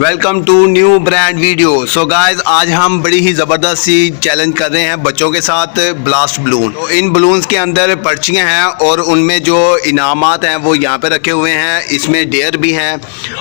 Welcome to new brand video. So guys, आज हम बड़ी ही ज़बरदस्त सी चैलेंज कर रहे हैं बच्चों के साथ, ब्लास्ट बलून। तो इन बलून्स के अंदर पर्चियाँ हैं और उनमें जो इनामात हैं वो यहाँ पे रखे हुए हैं। इसमें डेयर भी हैं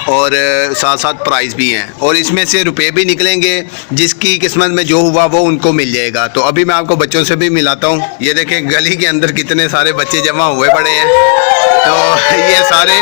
और साथ साथ प्राइज़ भी हैं और इसमें से रुपए भी निकलेंगे। जिसकी किस्मत में जो हुआ वो उनको मिल जाएगा। तो अभी मैं आपको बच्चों से भी मिलाता हूँ। ये देखें गली के अंदर कितने सारे बच्चे जमा हुए पड़े हैं। तो ये सारे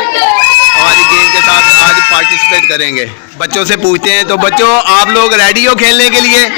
हमारी गेम के साथ आज पार्टिसिपेट करेंगे। बच्चों से पूछते हैं। तो बच्चों, आप लोग रेडी हो खेलने के लिए?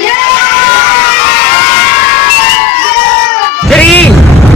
3,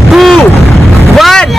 2, 1।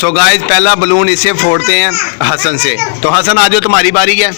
सो गाइस, पहला बलून इसे फोड़ते हैं हसन से। तो हसन आ जाओ, तुम्हारी बारी है।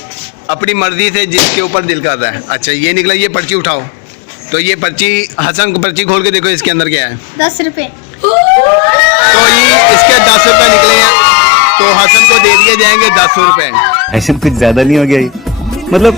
अपनी मर्जी से जिसके ऊपर दिल कर रहा है। अच्छा, ये निकला, ये पर्ची उठाओ। तो ये पर्ची, हसन को पर्ची खोल के देखो इसके अंदर क्या है। 10 रुपए। तो ये इसके 10 रुपए निकले हैं। तो हसन को दे दिए जाएंगे 10 रुपए। ऐसे कुछ ज्यादा नहीं हो गया ये? मतलब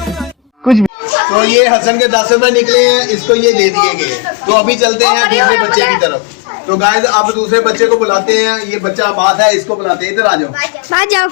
कुछ भी। तो ये हसन के 10 रुपए निकले हैं, इसको ये दे दिए गए। तो अभी चलते हैं दूसरे बच्चे की तरफ। तो गाइस, अब दूसरे बच्चे को बुलाते हैं। ये बच्चा बात है, इसको बुलाते हैं। इधर आ जाओ। आ जाओ।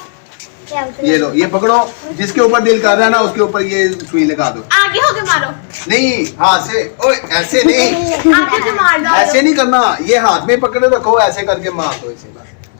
ये लो, ये पकड़ो। जिसके ऊपर दिल कर रहा है ना उसके ऊपर ये सुई लगा दो। आगे होके मारो। नहीं, हाथ से। ओए, ऐसे नहीं, आगे से मार दो। ऐसे नहीं करना। ये हाथ में पकड़े रखो, ऐसे करके मार दो इसे।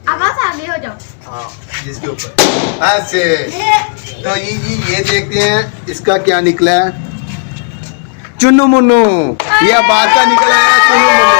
आवाज आगे हो जाओ। हाँ, जिसके ऊपर ऐसे। तो ये देखते हैं इसका क्या निकला है। चुन्नू मुन्नू। ये बात का निकला है चुन्नू मुन्नू।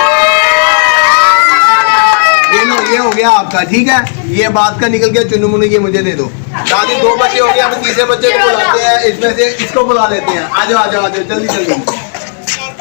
ये लो, ये हो गया आपका। ठीक है, ये बात का निकल गया चुन्नू मुन्नू। ये मुझे दे दो। दादी, 2 बच्चे हो गए। अब तीसरे बच्चे को बुलाते हैं। इसमें से इसको बुला लेते हैं। आ जाओ आ जाओ आ जाओ, जल्दी जल्दी।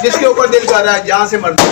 जिसके ऊपर दिल कर रहा है, जहाँ से मर्जी।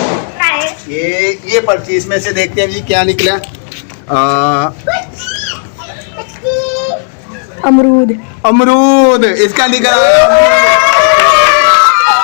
ये पर्ची इसमें से देखते हैं जी क्या निकला। अमरूद। अमरूद इसका निकला है।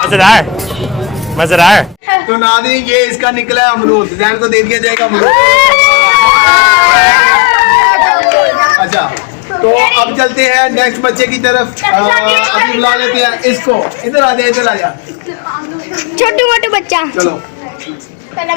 मजेदार मजेदार। तो नादी, ये इसका निकला है अमरूद। जैन को दे दिया जाएगा अमरूद। अच्छा, तो अब चलते हैं नेक्स्ट बच्चे की तरफ। अभी बुला लेते हैं इसको। इधर आ जा, इधर आ जा। छोटू मोटू बच्चा। चलो,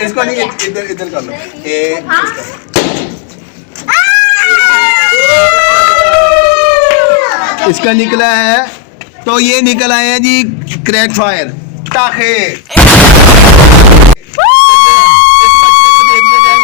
इसको नहीं, इधर इधर कर लो। इसका निकला है। तो ये निकल आए हैं जी क्रैक फायर पटाखे।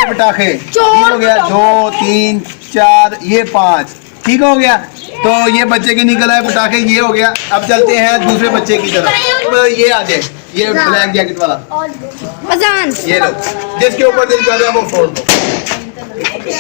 पटाखे ठीक हो गया। 2, 3, 4, ये 5 ठीक हो गया। तो ये बच्चे के निकला है पटाखे। ये हो गया। अब चलते हैं दूसरे बच्चे की तरफ। तो ये आ जाए, ये ब्लैक जैकेट वाला। अजान। ये लो, जिसके ऊपर दिल कर रहा है वो फोड़ दो।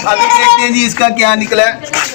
अभी देखते हैं जी इसका क्या निकला है।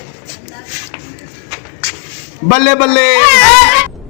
बल्ले बल्ले।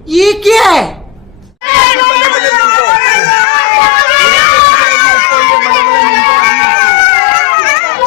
ये क्या है? बल्ले बल्ले तुमको।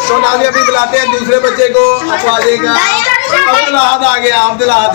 तो नाज़ी, अभी बुलाते हैं दूसरे बच्चे को। अब आ जाएगा अब्दुल्लाहद। आ गया अब्दुल्लाहद।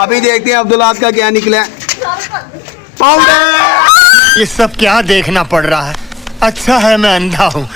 अभी देखते हैं अब्दुल्लाहद का क्या निकला है। पाउडर। ये सब क्या देखना पड़ रहा है? अच्छा है मैं अंधा हूँ।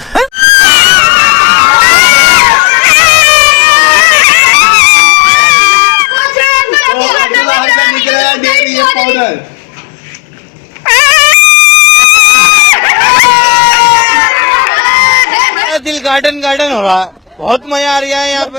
पाउडर। दिल गार्डन गार्डन हो रहा है। बहुत मजा आ रहा है यहाँ पे।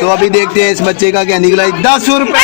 तो अभी देखते हैं इस बच्चे का क्या निकला है। 10 रुपए।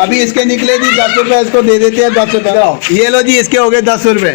अभी इसके निकले जी 10 रुपए। इसको दे देते हैं 10 रुपए। ये लो जी, इसके हो गए 10 रुपए।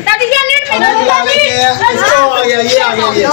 इसको आ गया, ये आ गया।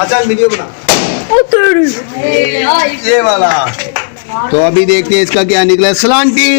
अच्छा, वीडियो बना ये वाला। तो अभी देखते हैं इसका क्या निकला। सलांटी।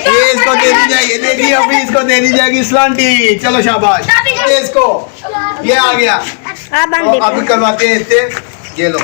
ये इसको दे दी जाएगी। देखिए, अभी इसको दे दी जाएगी सलांटी। चलो शाबाश। ये इसको, ये आ गया। तो अभी करवाते हैं इससे। ये लो।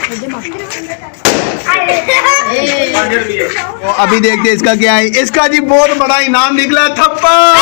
तो अभी देखते हैं इसका क्या है। इसका जी बहुत बड़ा इनाम निकला, थप्पड़।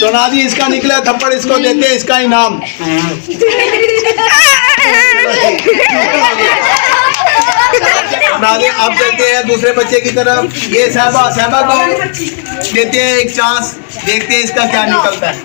तो नाजी, इसका निकला थप्पड़। इसको देते हैं इसका इनाम। नाज़रीन अब चलते हैं दूसरे बच्चे की तरफ। ये सहबा को देते हैं एक चांस, देखते हैं इसका क्या निकलता है।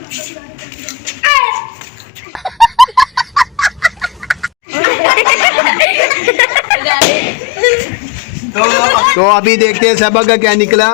तो अभी देखते हैं सहबा का क्या निकला।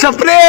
स्प्रे।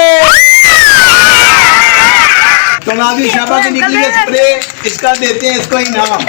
तो नाज़रीन सहबा की निकली है स्प्रे, इसका देते हैं इसको इनाम।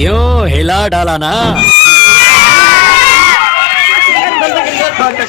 क्यों हिला डाला ना।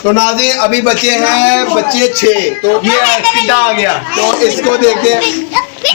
तो नाज़रीन अभी बचे हैं बच्चे 6, तो ये टिड्डा आ गया, तो इसको देखते हैं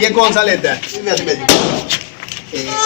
ये कौन सा लेता है।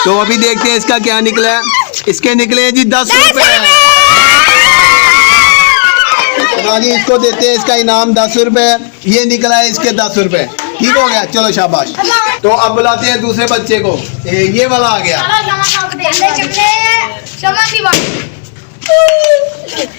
तो अभी देखते हैं इसका क्या निकला है। इसके निकले हैं जी 10 रुपए। नाज़रीन इसको देते हैं इसका इनाम 10 रुपए। ये निकला है इसके 10 रुपए। ठीक हो गया, चलो शाबाश। तो अब बुलाते हैं दूसरे बच्चे को। ये वाला आ गया।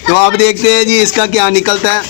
तो अब देखते हैं जी इसका क्या निकलता है।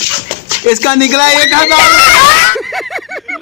इसका निकला 1000।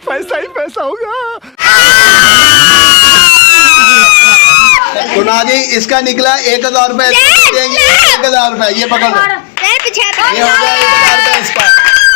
पैसा ही पैसा होगा। तो नाज़रीन इसका निकला 1000 रुपए। 1000 रुपए ये पकड़ लो, ये हो गया 1000 रुपए इसका।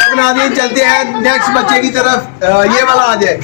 अब नाज़रीन चलते हैं नेक्स्ट बच्चे की तरफ। ये वाला आ जाए,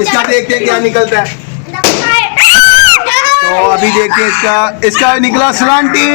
इसका देखते हैं क्या निकलता है। तो अभी देखते हैं इसका निकला सलांटी।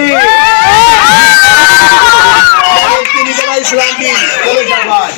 निकला सलांटी। चलो शाबाश।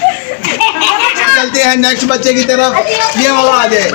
चलते हैं नेक्स्ट बच्चे की तरफ। ये वाला आ जाए।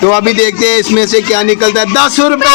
तो अभी देखते हैं इसमें से क्या निकलता है। 10 रुपए।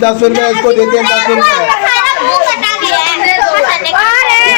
10 रुपए इसको देते हैं 10 रुपए।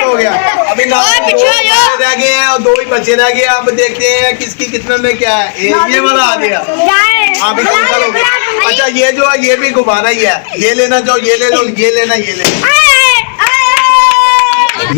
हो गया। अभी रह गए हैं और 2 ही बच्चे रह गए। अब देखते हैं किसकी किस्मत में क्या है। ये वाला आ गया। अभी कौन सा लोगे? अच्छा ये जो है ये भी गुब्बारा ही है। ये लेना चाहो ये ले लो, ये लेना ये ले।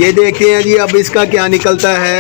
ये देखते हैं जी अब इसका क्या निकलता है।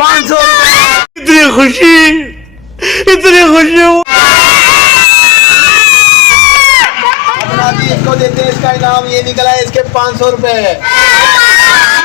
500 रुपए। इतनी खुशी। इसको देते हैं इसका इनाम। ये निकला है इसके 500 रुपए।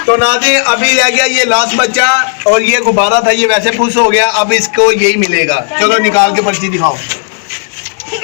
तो नाज़रीन अभी रह गया ये लास्ट बच्चा, और ये गुब्बारा था, ये वैसे फुस हो गया। अब इसको यही मिलेगा। चलो निकाल के पर्ची दिखाओ।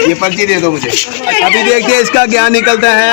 ये पर्ची दे दो मुझे। अभी देखिए इसका क्या निकलता है।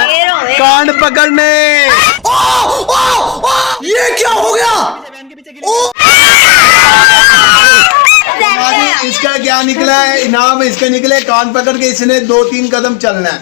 कान पकड़ने। ये क्या हो गया। इसका क्या निकला है इनाम। इसके निकले कान पकड़ के इसने 2-3 कदम चलना है।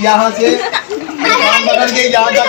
यहाँ से कान पकड़ के यहाँ तक।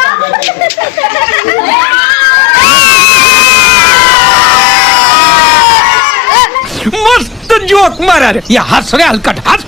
मस्त जोक मारा रे। ये हंस रहे हलकट हंस।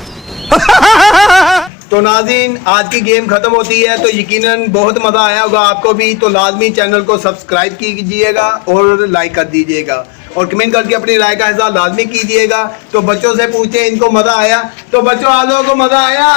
तो नाज़रीन आज की गेम खत्म होती है, तो यकीनन बहुत मजा आया होगा आपको भी। तो लाजमी चैनल को सब्सक्राइब कीजिएगा और लाइक कर दीजिएगा, और कमेंट करके अपनी राय का इज़हार लाजमी कीजिएगा। तो बच्चों से पूछे इनको मजा आया। तो बच्चों आप लोगों को मजा आया।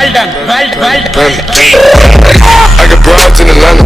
Well done, well done. I got broads in Atlanta.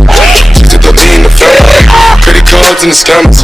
She's a dope in the family. Credit cards in the scammers.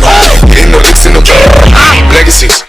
Getting no licks in the bag. Legacies.